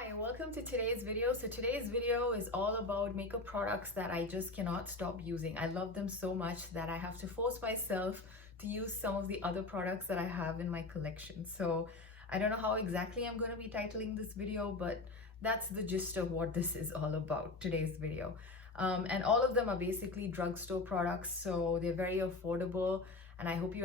Hi, welcome to today's video. So today's video is all about makeup products that I just cannot stop using. I love them so much that I have to force myself to use some of the other products that I have in my collection. So I don't know how exactly I'm going to be titling this video, but that's the gist of what this is all about, today's video. And all of them are basically drugstore products, so they're very affordable, and I hope you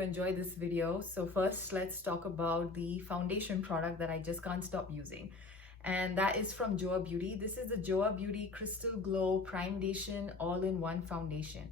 enjoy this video. So first, let's talk about the foundation product that I just can't stop using, and that is from Joa Beauty. This is the Joa Beauty Crystal Glow Primedation All-in-One Foundation.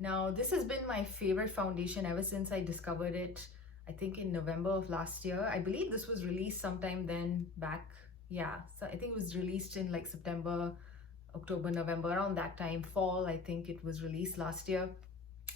Now, this has been my favorite foundation ever since I discovered it, I think in November of last year. I believe this was released sometime then back. Yeah, so I think it was released in like September, October, November, around that time, fall, I think it was released last year.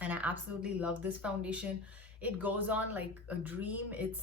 And I absolutely love this foundation. It goes on like a dream. It's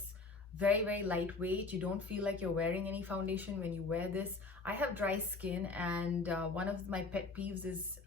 very lightweight. You don't feel like you're wearing any foundation when you wear this. I have dry skin, and one of my pet peeves is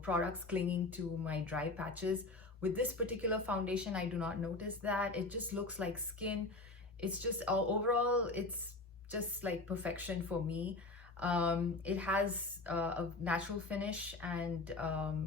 products clinging to my dry patches. With this particular foundation, I do not notice that. It just looks like skin. It's just overall, it's just like perfection for me. It has a natural finish, and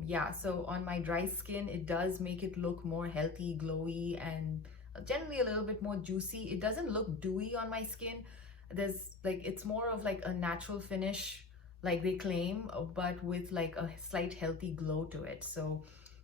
yeah, so on my dry skin it does make it look more healthy, glowy, and generally a little bit more juicy. It doesn't look dewy on my skin. There's like, it's more of like a natural finish like they claim, but with like a slight healthy glow to it. So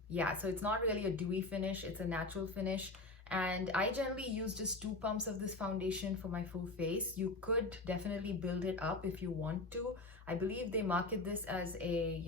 yeah, so it's not really a dewy finish, it's a natural finish. And I generally use just 2 pumps of this foundation for my full face. You could definitely build it up if you want to. I believe they market this as a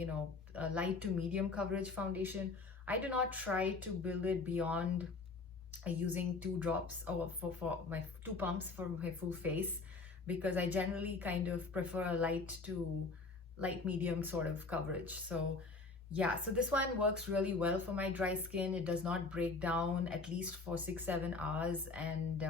light to medium coverage foundation. I do not try to build it beyond using 2 drops, or for my 2 pumps for my full face, because I generally kind of prefer a light to light medium sort of coverage. So yeah, so this one works really well for my dry skin. It does not break down, at least for 6-7 hours. And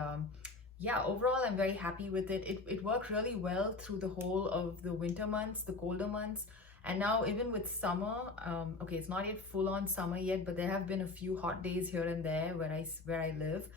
yeah, overall I'm very happy with it. It worked really well through the whole of the winter months, the colder months. And now even with summer, okay, it's not yet full on summer yet, but there have been a few hot days here and there where I live.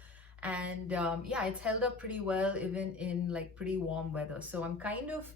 And yeah, it's held up pretty well even in like pretty warm weather. So I'm kind of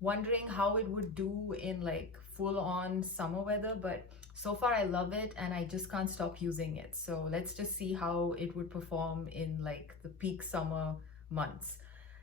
wondering how it would do in like full on summer weather, but so far I love it and I just can't stop using it. So let's just see how it would perform in like the peak summer months.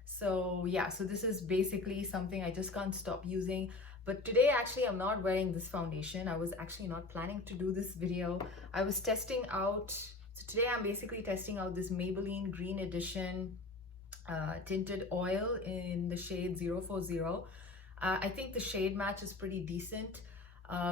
So yeah, so this is basically something I just can't stop using. But today actually I'm not wearing this foundation. I was actually not planning to do this video. I was testing out, so today I'm basically testing out this Maybelline Green Edition tinted oil in the shade 040. I think the shade match is pretty decent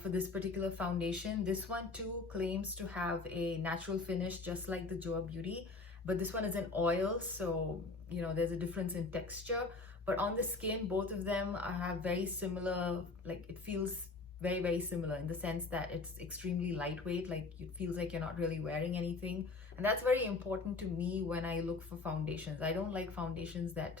for this particular foundation. This one too claims to have a natural finish just like the Joa Beauty, but this one is an oil, so there's a difference in texture. But on the skin, both of them have very similar, like it feels very similar in the sense that it's extremely lightweight, like it feels like you're not really wearing anything. And that's very important to me when I look for foundations. I don't like foundations that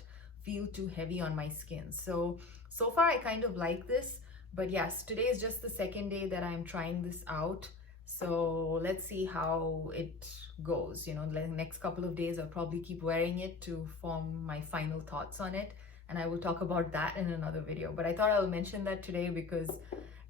feel too heavy on my skin. So far I kind of like this, but yes, today is just the second day that I'm trying this out. So let's see how it goes. The next couple of days I'll probably keep wearing it to form my final thoughts on it, and I will talk about that in another video. But I thought I'll mention that today because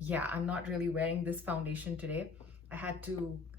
yeah, I'm not really wearing this foundation today. I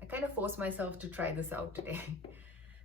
kind of forced myself to try this out today.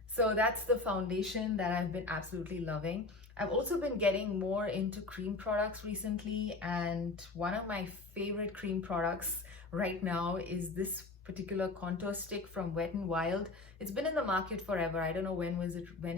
So that's the foundation that I've been absolutely loving. I've also been getting more into cream products recently, and one of my favorite cream products right now is this particular contour stick from Wet n Wild. It's been in the market forever. I don't know when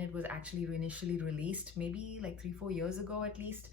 it was actually initially released, maybe like 3-4 years ago at least.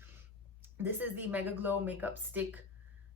This is the Mega Glow makeup stick,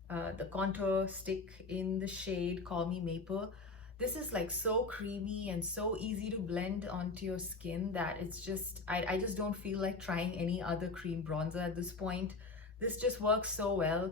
the contour stick in the shade Call Me Maple. This is like so creamy and so easy to blend onto your skin that it's just, I just don't feel like trying any other cream bronzer at this point. This just works so well.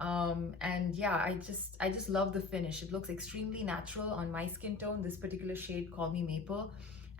And yeah, I just love the finish. It looks extremely natural on my skin tone, this particular shade Call Me Maple.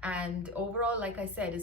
And overall, like I said, it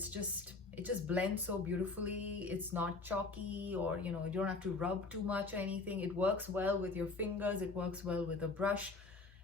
just blends so beautifully. It's not chalky, or you don't have to rub too much or anything. It works well with your fingers, it works well with a brush.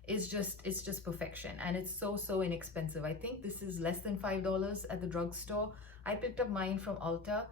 It's just perfection, and it's so inexpensive. I think this is less than $5 at the drugstore. I picked up mine from Ulta.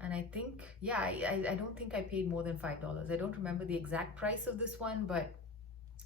And I think, yeah, I don't think I paid more than $5. I don't remember the exact price of this one, but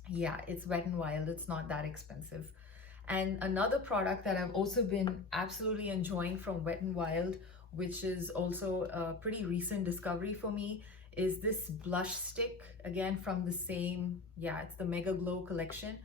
yeah, it's Wet n Wild. It's not that expensive. And another product that I've also been absolutely enjoying from Wet n Wild, which is also a pretty recent discovery for me, is this blush stick, again from the same, yeah, it's the Mega Glow collection.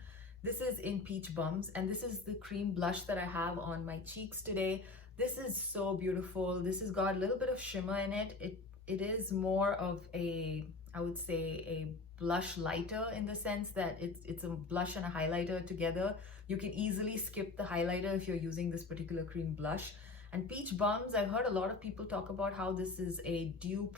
This is in Peach Bums, and this is the cream blush that I have on my cheeks today. This is so beautiful. This has got a little bit of shimmer in it. It is more of a, I would say, a blush lighter, in the sense that it's a blush and a highlighter together. You can easily skip the highlighter if you're using this particular cream blush. And Peach Bums, I've heard a lot of people talk about how this is a dupe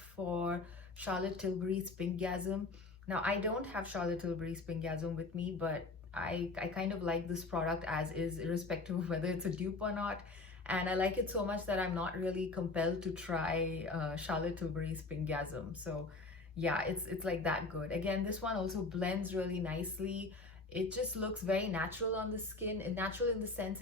for Charlotte Tilbury's Pinkgasm. Now, I don't have Charlotte Tilbury's Pinkgasm with me, but I kind of like this product as is, irrespective of whether it's a dupe or not. And I like it so much that I'm not really compelled to try Charlotte Tilbury's Pinkgasm. So yeah, it's like that good. Again, this one also blends really nicely. It just looks very natural on the skin, and natural in the sense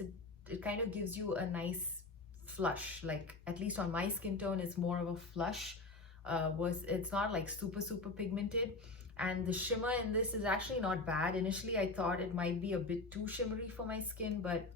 it kind of gives you a nice flush. Like, at least on my skin tone, it's more of a flush. It's not like super pigmented. And the shimmer in this is actually not bad. Initially, I thought it might be a bit too shimmery for my skin, but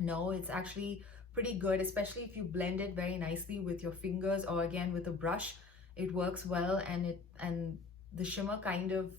no, it's actually pretty good, especially if you blend it very nicely with your fingers or again with a brush. It works well, and the shimmer kind of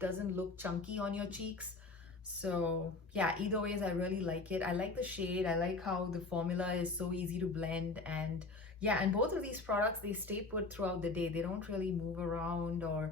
doesn't look chunky on your cheeks. So yeah, either ways, I really like it. I like the shade. I like how the formula is so easy to blend. And yeah, and both of these products, they stay put throughout the day. They don't really move around or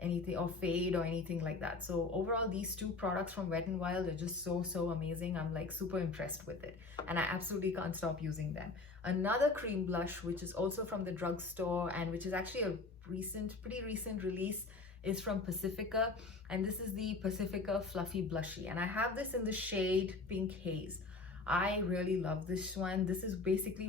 anything, or fade or anything like that. So overall, these two products from Wet n Wild are just so amazing. I'm like super impressed with it, and I absolutely can't stop using them. Another cream blush, which is also from the drugstore and which is actually a pretty recent release, is from Pacifica, and this is the Pacifica Fluffy Blushy, and I have this in the shade Pink Haze. I really love this one. This is basically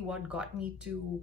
what got me to,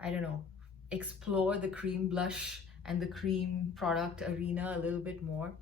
I don't know, explore the cream blush and the cream product arena a little bit more.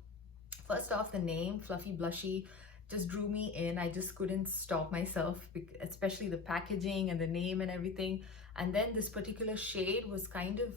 First off, the name Fluffy Blushy just drew me in. I just couldn't stop myself, especially the packaging and the name and everything. And then this particular shade was kind of,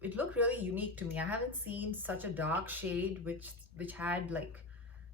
it looked really unique to me. I haven't seen such a dark shade which had like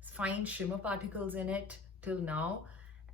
fine shimmer particles in it till now.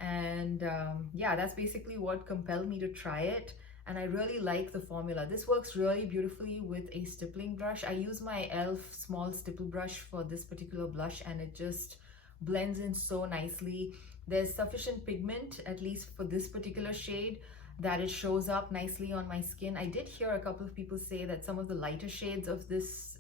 And yeah, that's basically what compelled me to try it. And I really like the formula. This works really beautifully with a stippling brush. I use my e.l.f. small stipple brush for this particular blush, and it just blends in so nicely. There's sufficient pigment, at least for this particular shade, that it shows up nicely on my skin. I did hear a couple of people say that some of the lighter shades of this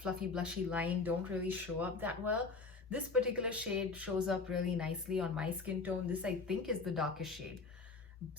Fluffy Blushy line don't really show up that well. This particular shade shows up really nicely on my skin tone. This, I think, is the darkest shade.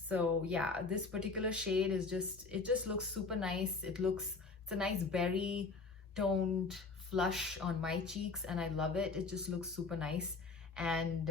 So yeah, this particular shade is it just looks super nice. It's a nice berry toned flush on my cheeks, and I love it. It just looks super nice. And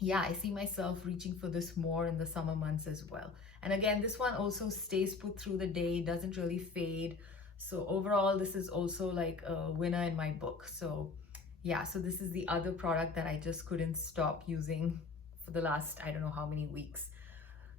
yeah, I see myself reaching for this more in the summer months as well. And again, this one also stays put through the day, doesn't really fade. So overall, this is also like a winner in my book. So yeah, so this is the other product that I just couldn't stop using for the last, I don't know how many weeks.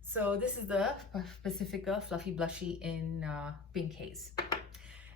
So this is the Pacifica Fluffy Blushy in Pink Haze.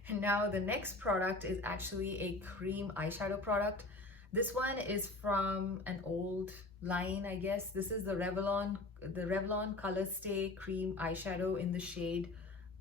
And now the next product is actually a cream eyeshadow product. This one is from an old line, I guess. This is the Revlon Color Stay Cream Eyeshadow in the shade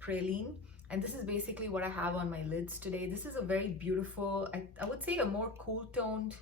Praline. And this is basically what I have on my lids today. This is a very beautiful, I would say a more cool toned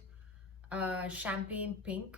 champagne pink.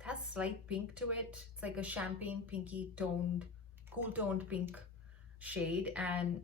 It has slight pink to it. It's like a champagne pinky toned, cool toned pink shade. And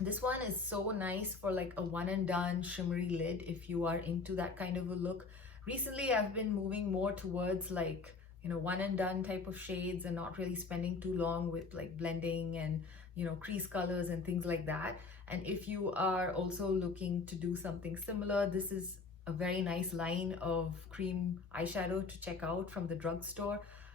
this one is so nice for like a one and done shimmery lid if you are into that kind of a look. Recently, I've been moving more towards like, you know, one and done type of shades and not really spending too long with like blending and, you know, crease colors and things like that. And if you are also looking to do something similar, this is a very nice line of cream eyeshadow to check out from the drugstore.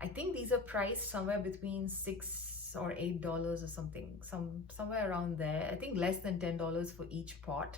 I think these are priced somewhere between $6 or $8 or something, somewhere around there. I think less than $10 for each pot.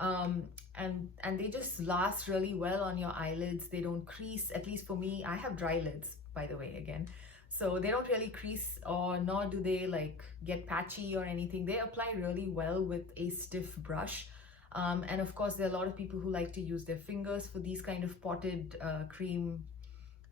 And they just last really well on your eyelids. They don't crease, at least for me. I have dry lids, by the way, again. So they don't really crease, or nor do they like get patchy or anything. They apply really well with a stiff brush. And of course, there are a lot of people who like to use their fingers for these kind of potted cream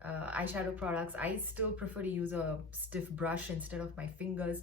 eyeshadow products. I still prefer to use a stiff brush instead of my fingers.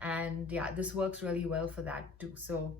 And yeah, this works really well for that too. So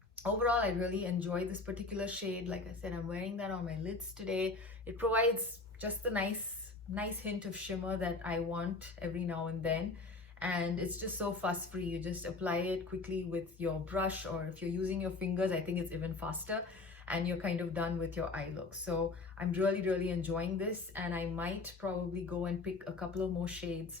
overall, I really enjoy this particular shade. Like I said, I'm wearing that on my lids today. It provides just the nice hint of shimmer that I want every now and then. And it's just so fuss free. You just apply it quickly with your brush, or if you're using your fingers, I think it's even faster, and you're kind of done with your eye look. So I'm really enjoying this, and I might probably go and pick a couple of more shades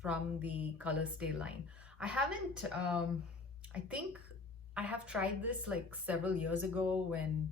from the Color Stay line. I haven't, I think I have tried this like several years ago, when,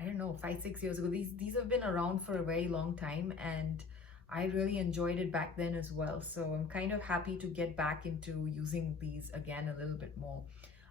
I don't know, 5-6 years ago. These have been around for a very long time, and I really enjoyed it back then as well. So I'm kind of happy to get back into using these again a little bit more.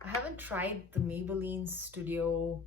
I haven't tried the Maybelline Studio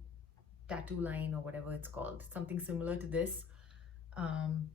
Tattoo line, or whatever it's called, something similar to this.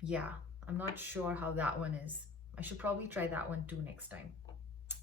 Yeah, I'm not sure how that one is. I should probably try that one too next time.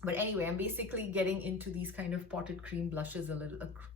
But anyway, I'm basically getting into these kind of potted cream blushes,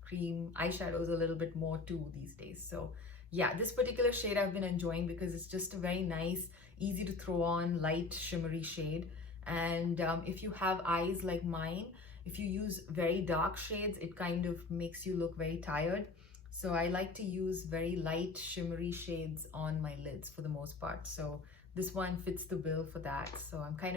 cream eyeshadows a little bit more too these days. So yeah, this particular shade I've been enjoying because it's just a very nice, easy to throw on, light, shimmery shade. And if you have eyes like mine, if you use very dark shades, it kind of makes you look very tired. So I like to use very light, shimmery shades on my lids for the most part. So this one fits the bill for that. So I'm kind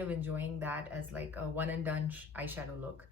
of enjoying that as like a one and done eyeshadow look.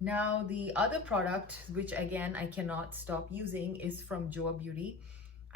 Now, the other product, which again I cannot stop using, is from Joa Beauty.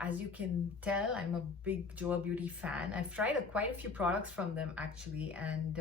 As you can tell, I'm a big Joa Beauty fan. I've tried quite a few products from them actually, and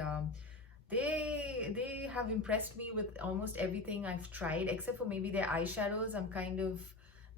they have impressed me with almost everything I've tried, except for maybe their eyeshadows. I'm kind of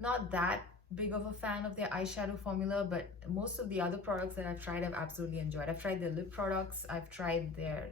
not that big of a fan of their eyeshadow formula, but most of the other products that I've tried, I've absolutely enjoyed. I've tried their lip products, I've tried their,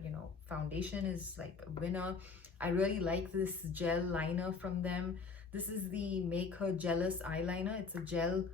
foundation is like a winner. I really like this gel liner from them. This is the Make Her Jealous eyeliner. It's a gel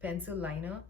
pencil liner,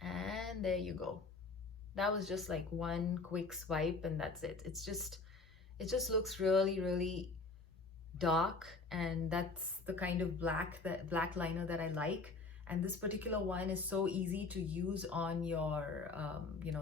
and there you go. That was just like one quick swipe, and that's it. It just looks really dark, and that's the kind of black liner that I like. And this particular one is so easy to use on your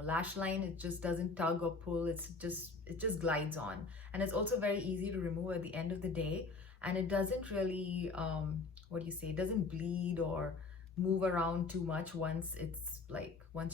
lash line. It just doesn't tug or pull. It just glides on, and it's also very easy to remove at the end of the day. And it doesn't really it doesn't bleed or move around too much. Once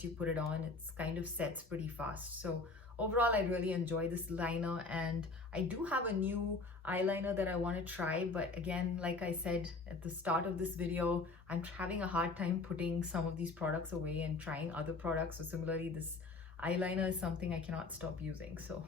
you put it on, it's kind of sets pretty fast. So overall, I really enjoy this liner, and I do have a new eyeliner that I want to try, but again, like I said at the start of this video, I'm having a hard time putting some of these products away and trying other products. So similarly, this eyeliner is something I cannot stop using. So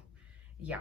yeah,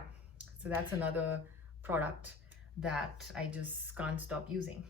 so that's another product that I just can't stop using.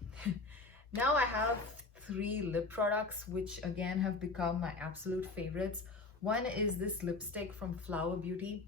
Now I have 3 lip products, which again have become my absolute favorites. One is this lipstick from Flower Beauty.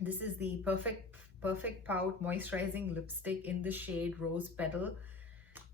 This is the Perfect Pout Moisturizing Lipstick in the shade Rose Petal.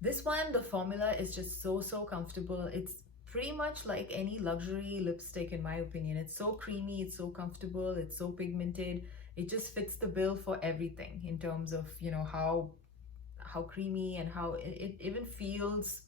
This one, the formula is just so comfortable. It's pretty much like any luxury lipstick in my opinion. It's so creamy, it's so comfortable, it's so pigmented. It just fits the bill for everything in terms of, how creamy, and how it even feels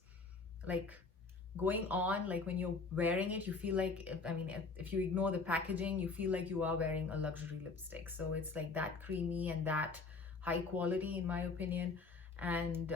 like going on. Like when you're wearing it, you feel like, if you ignore the packaging, you feel like you are wearing a luxury lipstick. So it's like that creamy and that high quality in my opinion. And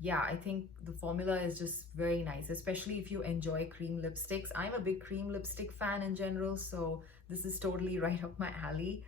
yeah, I think the formula is just very nice, especially if you enjoy cream lipsticks. I'm a big cream lipstick fan in general, so this is totally right up my alley.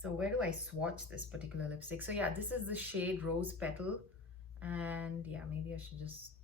So where do I swatch this particular lipstick? So yeah, this is the shade Rose Petal, and yeah, maybe I should just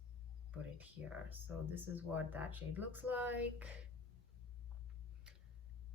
put it here. So this is what that shade looks like.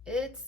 It's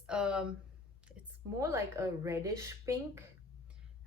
more like a reddish pink,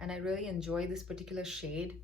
and I really enjoy this particular shade.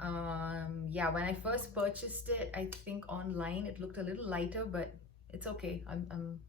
Yeah, when I first purchased it, I think online it looked a little lighter, but it's okay. I'm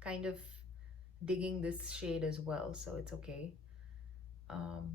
kind of digging this shade as well, so it's okay.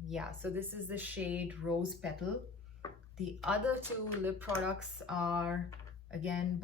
Yeah, so this is the shade Rose Petal. The other 2 lip products are again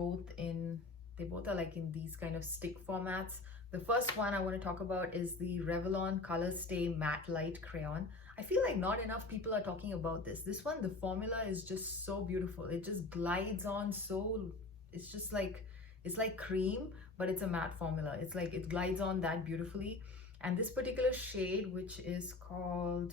they both are like in these kind of stick formats. The first one I want to talk about is the Revlon Color Stay Matte Light Crayon. I feel like not enough people are talking about this. This one, the formula is just so beautiful. It just glides on so, it's just like, it's like cream, but it's a matte formula. It's like, it glides on that beautifully. And this particular shade, which is called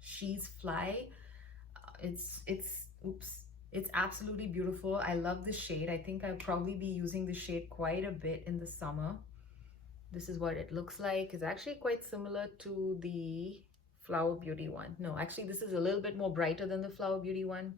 She's Fly, it's absolutely beautiful. I love this shade. I think I'll probably be using the shade quite a bit in the summer. This is what it looks like. It's actually quite similar to the Flower Beauty one. No, actually this is a little bit more brighter than the Flower Beauty one.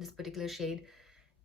This particular shade,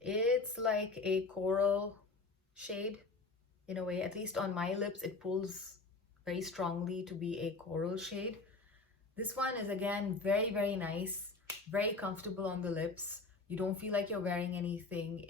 it's like a coral shade in a way. At least on my lips, it pulls very strongly to be a coral shade. This one is again very, very nice, very comfortable on the lips. You don't feel like you're wearing anything.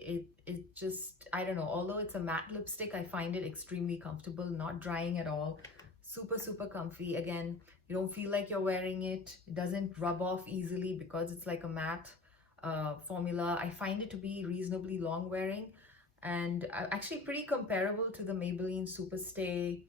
It just, I don't know, although it's a matte lipstick, I find it extremely comfortable, not drying at all. Super, super comfy. Again, you don't feel like you're wearing it. It doesn't rub off easily because it's like a matte formula. I find it to be reasonably long wearing and actually pretty comparable to the Maybelline Superstay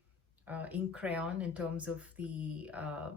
ink crayon in terms of the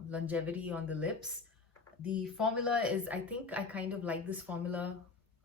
longevity on the lips. The formula is, I think I kind of like this formula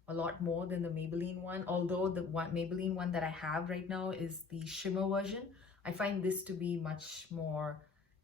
a lot more than the Maybelline one, although the Maybelline one that I have right now is the shimmer version. I find this to be much more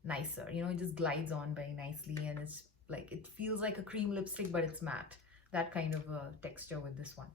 nicer. You know, it just glides on very nicely and it's like, it feels like a cream lipstick, but it's matte. That kind of a texture with this one.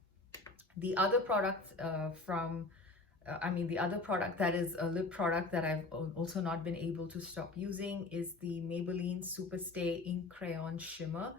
The other product the other product that is a lip product that I've also not been able to stop using is the Maybelline Superstay Ink Crayon Shimmer.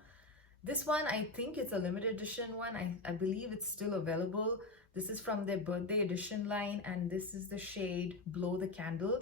This one, I think it's a limited edition one. I believe it's still available. This is from their birthday edition line and this is the shade Blow the Candle.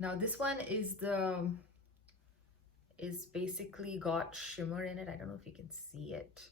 Now this one is basically got shimmer in it. I don't know if you can see it.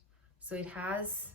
So it has,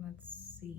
let's see.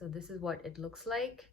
So this is what it looks like.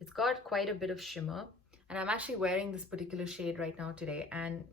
It's got quite a bit of shimmer and I'm actually wearing this particular shade right now today, and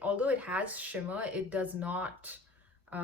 although it has shimmer, it does not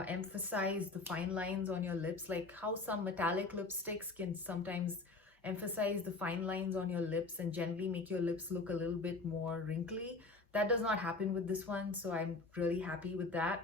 emphasize the fine lines on your lips, like how some metallic lipsticks can sometimes emphasize the fine lines on your lips and generally make your lips look a little bit more wrinkly. That does not happen with this one, so I'm really happy with that.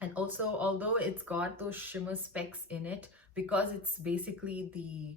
And also, although it's got those shimmer specks in it, because it's basically the,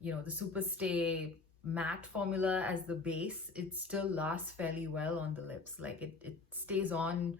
you know, the Superstay matte formula as the base, it still lasts fairly well on the lips. Like it stays on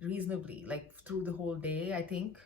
reasonably, like through the whole day, I think.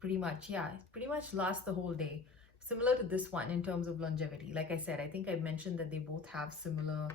Pretty much, yeah, pretty much lasts the whole day. Similar to this one in terms of longevity. Like I said, I think I mentioned that they both have similar,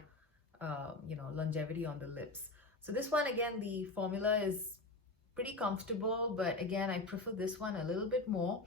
longevity on the lips. So this one, again, the formula is pretty comfortable, but again, I prefer this one a little bit more.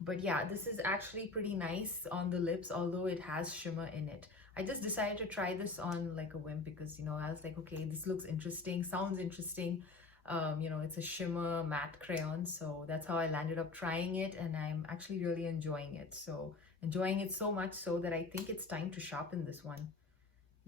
But yeah, this is actually pretty nice on the lips, although it has shimmer in it. I just decided to try this on like a whim because, you know, I was like, okay, this looks interesting, sounds interesting. It's a shimmer matte crayon, so that's how I landed up trying it, and I'm actually really enjoying it. So enjoying it so much so that I think it's time to sharpen this one.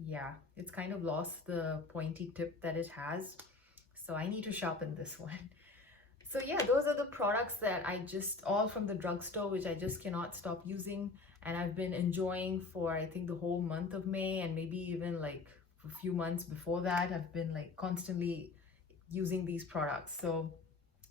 Yeah, it's kind of lost the pointy tip that it has. So I need to sharpen this one. So yeah, those are the products that all from the drugstore, which I just cannot stop using. And I've been enjoying for, I think, the whole month of May, and maybe even like a few months before that, I've been like constantly using these products. So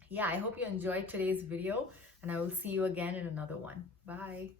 yeah, I hope you enjoyed today's video, and I will see you again in another one. Bye.